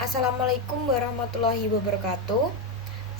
Assalamualaikum warahmatullahi wabarakatuh.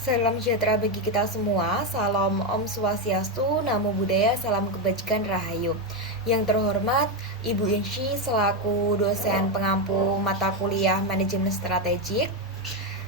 Salam sejahtera bagi kita semua. Salam Om Swastiastu, Namo Buddhaya, salam kebajikan Rahayu. Yang terhormat Ibu Inci selaku dosen pengampu mata kuliah Manajemen Strategik.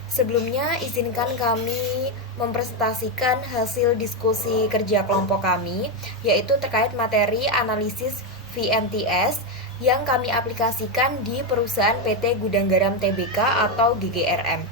Sebelumnya izinkan kami mempresentasikan hasil diskusi kerja kelompok kami, yaitu terkait materi analisis VMTS yang kami aplikasikan di perusahaan PT Gudang Garam Tbk atau GGRM.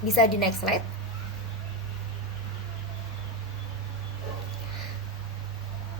Bisa di next slide.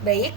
Baik,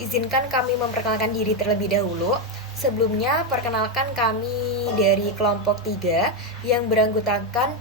izinkan kami memperkenalkan diri terlebih dahulu. Sebelumnya, perkenalkan kami dari kelompok 3 yang beranggotakan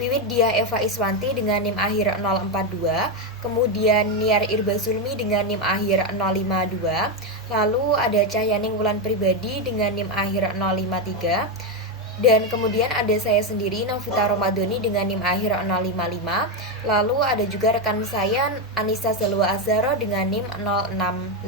Wiwit Dia Eva Iswanti dengan NIM akhir 042, kemudian Niar Irba Sulmi dengan NIM akhir 052, lalu ada Cahyaning Wulan Pribadi dengan NIM akhir 053, dan kemudian ada saya sendiri Novita Romadoni dengan NIM akhir 055. Lalu ada juga rekan saya Anissa Zalwa Azharo dengan NIM 065.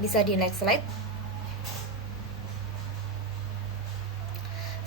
Bisa di next slide.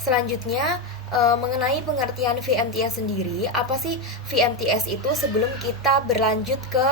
Selanjutnya mengenai pengertian VMTS sendiri. Apa sih VMTS itu? Sebelum kita berlanjut ke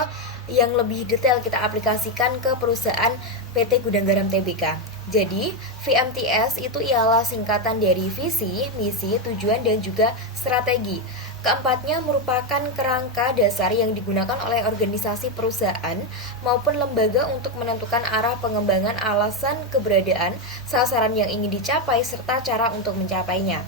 yang lebih detail, kita aplikasikan ke perusahaan PT Gudang Garam Tbk. Jadi, VMTS itu ialah singkatan dari visi, misi, tujuan, dan juga strategi. Keempatnya merupakan kerangka dasar yang digunakan oleh organisasi perusahaan maupun lembaga untuk menentukan arah pengembangan, alasan keberadaan, sasaran yang ingin dicapai, serta cara untuk mencapainya.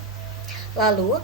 Lalu,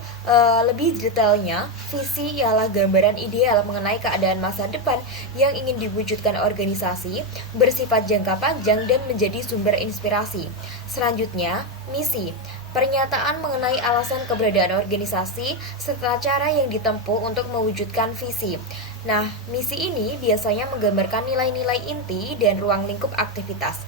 lebih detailnya, visi ialah gambaran ideal mengenai keadaan masa depan yang ingin diwujudkan organisasi, bersifat jangka panjang dan menjadi sumber inspirasi. Selanjutnya, misi, pernyataan mengenai alasan keberadaan organisasi serta cara yang ditempuh untuk mewujudkan visi. Nah, misi ini biasanya menggambarkan nilai-nilai inti dan ruang lingkup aktivitas.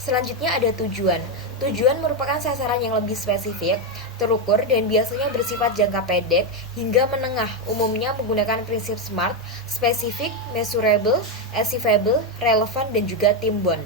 Selanjutnya ada tujuan. Tujuan merupakan sasaran yang lebih spesifik, terukur, dan biasanya bersifat jangka pendek hingga menengah, umumnya menggunakan prinsip SMART, spesifik, measurable, achievable, relevan, dan juga team bond.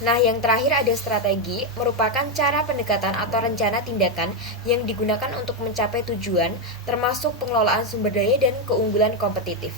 Nah, yang terakhir ada strategi, merupakan cara pendekatan atau rencana tindakan yang digunakan untuk mencapai tujuan, termasuk pengelolaan sumber daya dan keunggulan kompetitif.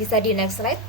Bisa di next slide.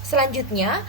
Selanjutnya,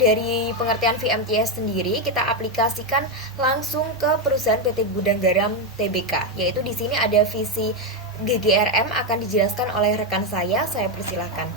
dari pengertian VMTS sendiri kita aplikasikan langsung ke perusahaan PT Gudang Garam Tbk, yaitu di sini ada visi GGRM akan dijelaskan oleh rekan saya persilahkan.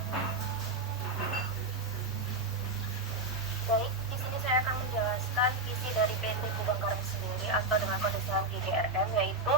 Baik, di sini saya akan menjelaskan visi dari PT Gudang Garam sendiri atau dengan kode saham GGRM, yaitu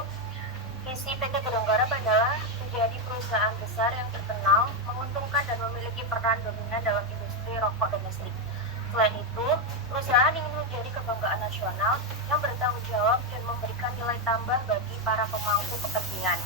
visi PT Gudang Garam adalah menjadi perusahaan besar yang terkenal, menguntungkan dan memiliki peran dominan dalam industri rokok domestik. Selain itu, perusahaan ingin menjadi kebanggaan nasional yang bertanggung jawab dan memberikan nilai tambah bagi para pemangku kepentingan.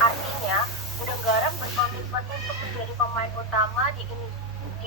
Artinya, Gudang Garam berkomitmen untuk menjadi pemain utama di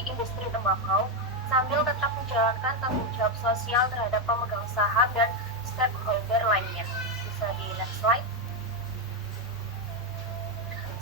industri tembakau sambil tetap menjalankan tanggung jawab sosial terhadap pemegang saham dan stakeholder lainnya. Bisa di next slide.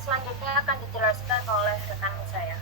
Selanjutnya akan dijelaskan oleh rekan saya.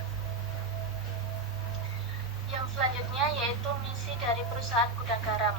Yang selanjutnya yaitu misi dari perusahaan Gudang Garam.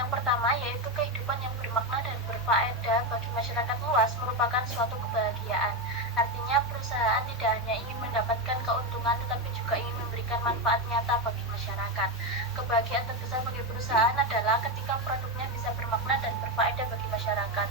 Yang pertama yaitu kehidupan yang bermakna dan berfaedah bagi masyarakat luas merupakan suatu kebahagiaan. Artinya perusahaan tidak hanya ingin mendapatkan keuntungan tetapi juga ingin memberikan manfaat nyata bagi masyarakat. Kebahagiaan terbesar bagi perusahaan adalah ketika produknya bisa bermakna dan berfaedah bagi masyarakat.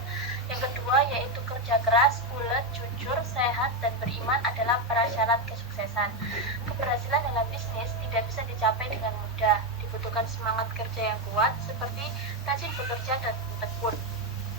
Yang kedua yaitu kerja keras, bulat, jujur, sehat, dan beriman adalah prasyarat kesuksesan. Keberhasilan dalam bisnis tidak bisa dicapai dengan mudah. Dibutuhkan semangat kerja yang kuat seperti rajin bekerja dan tekun,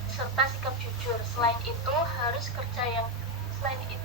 serta sikap jujur. Selain itu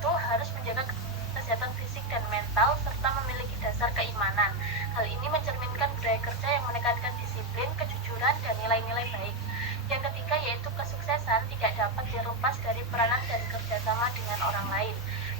harus menjaga kesehatan fisik dan mental serta memiliki dasar keimanan. Hal ini mencerminkan budaya kerja yang menekankan disiplin, kejujuran, dan nilai-nilai baik. Yang ketiga yaitu kesuksesan tidak dapat dilepas dari peranan dan kerjasama dengan orang lain.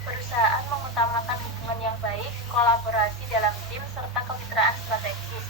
Perusahaan mengutamakan hubungan yang baik, kolaborasi dalam tim, serta kemitraan strategis.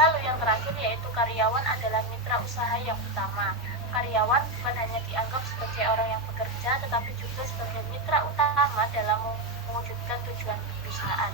Lalu yang terakhir yaitu karyawan adalah mitra usaha yang utama. Karyawan bukan hanya dianggap sebagai orang yang bekerja, tetapi juga sebagai mitra utama dalam mewujudkan tujuan perusahaan.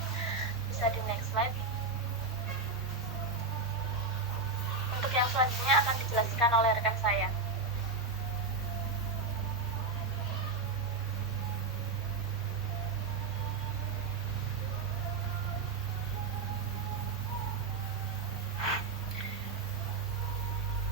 Bisa di next slide. yang selanjutnya akan dijelaskan oleh rekan saya.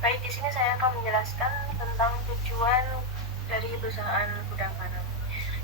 Baik, di sini saya akan menjelaskan tentang tujuan dari perusahaan gudang garam.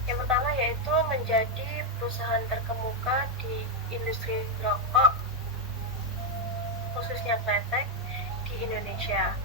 Yang pertama yaitu menjadi perusahaan terkemuka di industri rokok, khususnya kretek di Indonesia,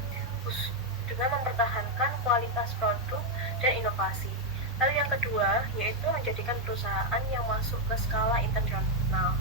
dengan mempertahankan kualitas produk dan inovasi. Lalu yang kedua yaitu menjadikan perusahaan yang masuk ke skala internasional.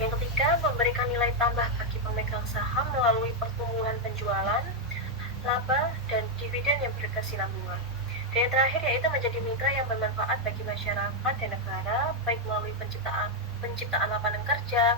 Yang ketiga, memberikan nilai tambah bagi pemegang saham melalui pertumbuhan penjualan, laba, dan dividen yang berkesinambungan. Dan yang terakhir yaitu menjadi mitra yang bermanfaat bagi masyarakat dan negara, baik melalui penciptaan lapangan kerja,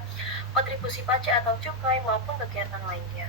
kontribusi pajak atau cukai, maupun kegiatan lainnya.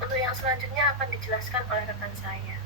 Untuk yang selanjutnya akan dijelaskan oleh rekan saya.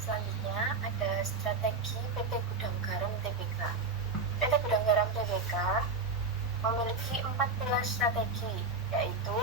Selanjutnya ada strategi PT Gudang Garam Tbk. PT Gudang Garam Tbk memiliki 4 pilar strategi, yaitu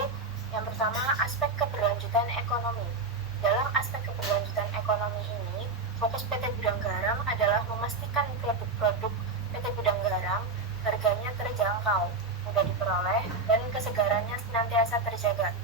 yang pertama aspek keberlanjutan ekonomi. Dalam aspek keberlanjutan ekonomi ini, fokus PT Gudang Garam adalah memastikan produk-produk PT Gudang Garam harganya terjangkau, mudah diperoleh, dan kesegarannya senantiasa terjaga.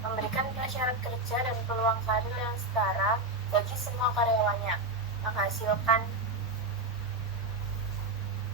Memberikan syarat kerja dan peluang karir yang setara bagi semua karyawannya, menghasilkan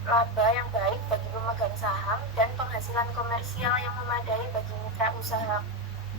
laba yang baik bagi pemegang saham dan penghasilan komersial yang memadai bagi mitra usaha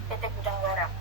PT Gudang Garam.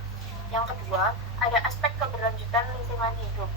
Yang kedua, ada aspek keberlanjutan lingkungan hidup.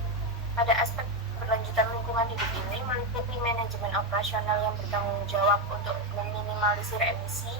Pada aspek keberlanjutan lingkungan hidup ini meliputi manajemen operasional yang bertanggung jawab untuk meminimalisir emisi,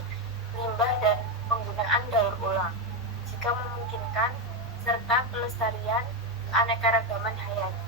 limbah, dan penggunaan daur ulang, jika memungkinkan, serta pelestarian keanekaragaman hayati.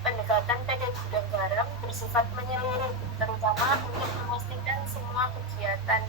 Pendekatan PT Gudang Garam bersifat menyeluruh, terutama untuk memastikan semua kegiatan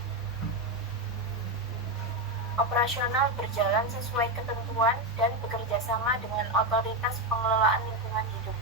operasional berjalan sesuai ketentuan dan bekerja sama dengan otoritas pengelolaan lingkungan hidup.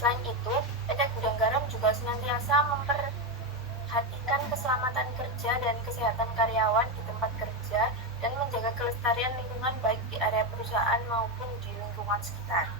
Selain itu, PT Gudang Garam juga senantiasa memperhatikan keselamatan kerja dan kesehatan karyawan di tempat kerja dan menjaga kelestarian lingkungan baik di area perusahaan maupun di lingkungan sekitar.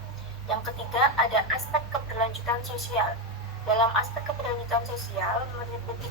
Yang ketiga, ada aspek keberlanjutan sosial. Dalam aspek keberlanjutan sosial meliputi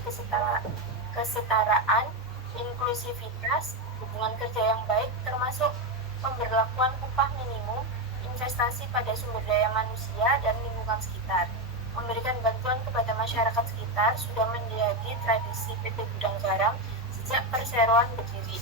kesetaraan, inklusivitas, hubungan kerja yang baik, termasuk pemberlakuan upah minimum, investasi pada sumber daya manusia dan lingkungan sekitar. Memberikan bantuan kepada masyarakat sekitar sudah menjadi tradisi PT Gudang Garam sejak perseroan berdiri.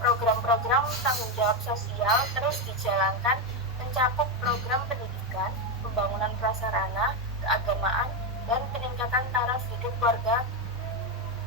Program-program tanggung jawab sosial terus dijalankan, mencakup program pendidikan, pembangunan prasarana, keagamaan, dan peningkatan taraf hidup warga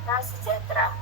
prasejahtera,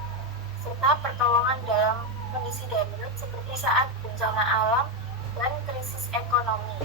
serta pertolongan dalam kondisi darurat seperti saat bencana alam dan krisis ekonomi.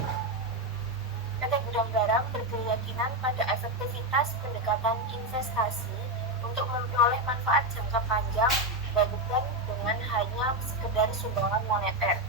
PT Gudang Garam berkeyakinan pada efektivitas pendekatan investasi untuk memperoleh manfaat jangka panjang bukan dengan hanya sekedar sumbangan moneter.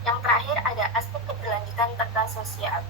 Yang terakhir ada aspek keberlanjutan tata sosial.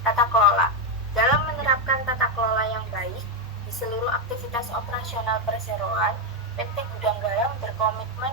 Tata kelola. Dalam menerapkan tata kelola yang baik di seluruh aktivitas operasional perseroan, PT Gudang Garam berkomitmen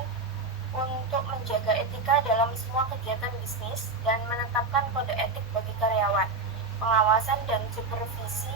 untuk menjaga etika dalam semua kegiatan bisnis dan menetapkan kode etik bagi karyawan. Pengawasan dan supervisi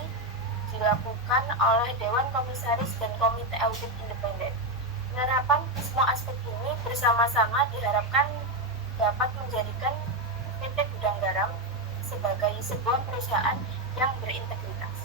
dilakukan oleh Dewan Komisaris dan Komite Audit Independen. Penerapan semua aspek ini bersama-sama diharapkan dapat menjadikan PT Gudang Garam sebagai sebuah perusahaan yang berintegritas.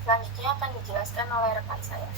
Selanjutnya akan dijelaskan oleh rekan saya.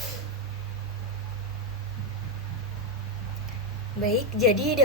Baik, jadi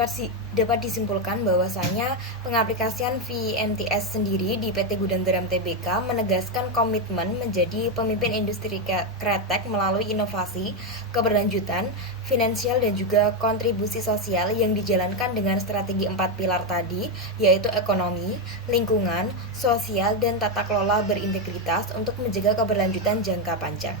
dapat disimpulkan bahwasanya pengaplikasian VMTS sendiri di PT Gudang Garam Tbk menegaskan komitmen menjadi pemimpin industri kretek melalui inovasi, keberlanjutan, finansial, dan juga kontribusi sosial yang dijalankan dengan strategi 4 pilar tadi, yaitu ekonomi, lingkungan, sosial, dan tata kelola berintegritas untuk menjaga keberlanjutan jangka panjang.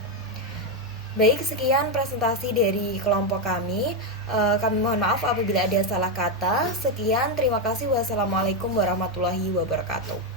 Baik, sekian presentasi dari kelompok kami. Kami mohon maaf apabila ada salah kata. Sekian, terima kasih. Wassalamualaikum warahmatullahi wabarakatuh.